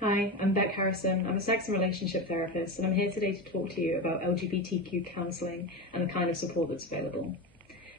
Hi, I'm Beck Harrison. I'm a sex and relationship therapist, and I'm here today to talk to you about LGBTQ counselling and the kind of support that's available.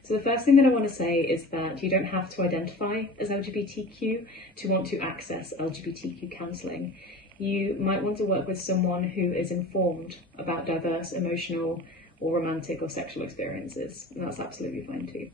So the first thing that I want to say is that you don't have to identify as LGBTQ to want to access LGBTQ counselling. You might want to work with someone who is informed about diverse emotional or romantic or sexual experiences, and that's absolutely fine too.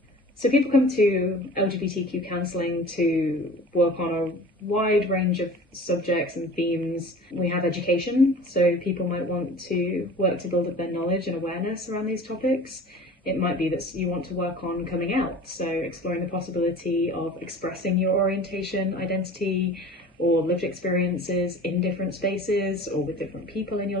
So people come to LGBTQ counselling to work on a wide range of subjects and themes. We have education, so people might want to work to build up their knowledge and awareness around these topics. It might be that you want to work on coming out, so exploring the possibility of expressing your orientation, identity, or lived experiences in different spaces or with different people in your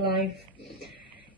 life.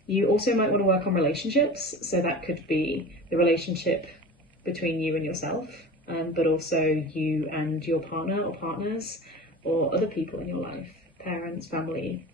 You also might want to work on relationships, so that could be the relationship between you and yourself, but also you and your partner or partners or other people in your life, parents, family,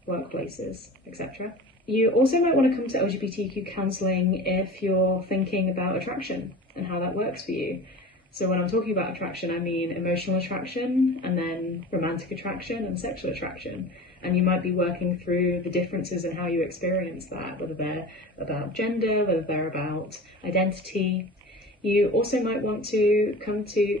workplaces, etc. You also might want to come to LGBTQ counselling if you're thinking about attraction and how that works for you. So when I'm talking about attraction, I mean emotional attraction and then romantic attraction and sexual attraction. And you might be working through the differences in how you experience that, whether they're about gender, whether they're about identity. You also might want to come to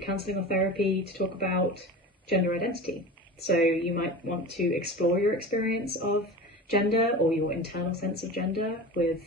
counselling or therapy to talk about gender identity. So you might want to explore your experience of gender or your internal sense of gender with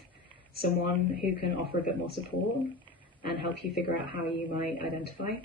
someone who can offer a bit more support and help you figure out how you might identify.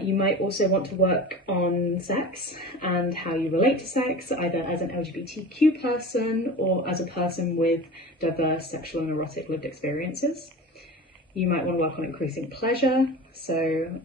You might also want to work on sex and how you relate to sex, either as an LGBTQ person or as a person with diverse sexual and erotic lived experiences. You might want to work on increasing pleasure, so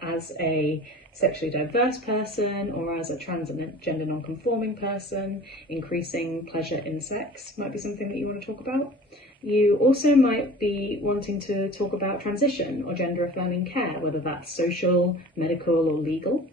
as a sexually diverse person or as a trans and gender non-conforming person, increasing pleasure in sex might be something that you want to talk about. You also might be wanting to talk about transition or gender affirming care, whether that's social, medical or legal.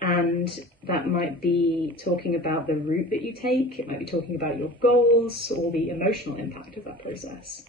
And that might be talking about the route that you take, it might be talking about your goals or the emotional impact of that process.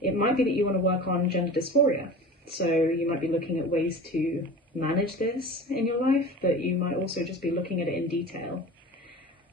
It might be that you want to work on gender dysphoria, so you might be looking at ways to manage this in your life, but you might also just be looking at it in detail.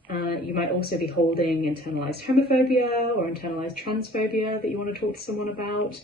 You might also be holding internalized homophobia or internalized transphobia that you want to talk to someone about,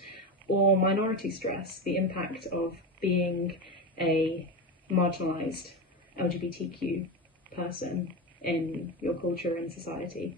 or minority stress, the impact of being a marginalized LGBTQ person in your culture and society.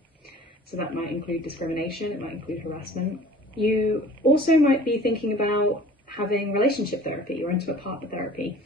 So that might include discrimination, it might include harassment. You also might be thinking about having relationship therapy or intimate partner therapy,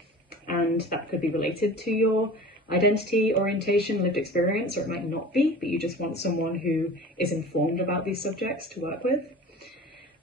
and that could be related to your identity, orientation, lived experience, or it might not be, but you just want someone who is informed about these subjects to work with.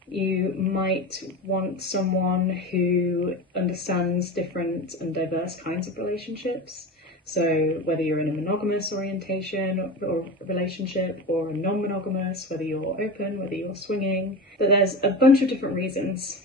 You might want someone who understands different and diverse kinds of relationships. So whether you're in a monogamous orientation or relationship or a non-monogamous, whether you're open, whether you're swinging, but there's a bunch of different reasons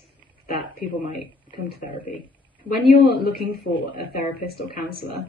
that people might come to therapy. When you're looking for a therapist or counsellor,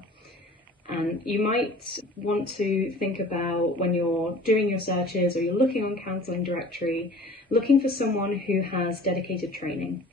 and you might want to think about when you're doing your searches or you're looking on counselling directory, looking for someone who has dedicated training.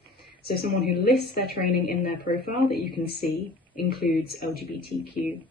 So someone who lists their training in their profile that you can see includes LGBTQ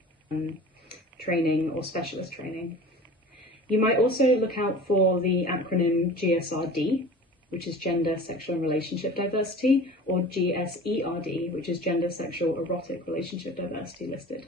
training or specialist training. You might also look out for the acronym GSRD, which is Gender, Sexual and Relationship Diversity, or GSERD, which is Gender, Sexual, Erotic Relationship Diversity listed.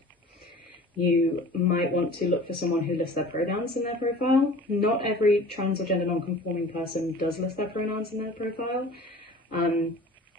You might want to look for someone who lists their pronouns in their profile. Not every trans or gender non-conforming person does list their pronouns in their profile,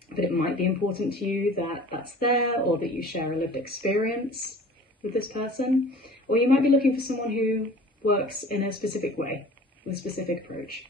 but it might be important to you that that's there or that you share a lived experience with this person. Or you might be looking for someone who works in a specific way, with a specific approach.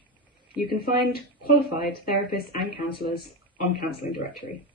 You can find qualified therapists and counsellors on Counselling Directory.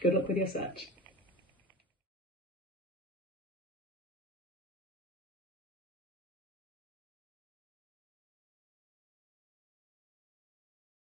Good luck with your search.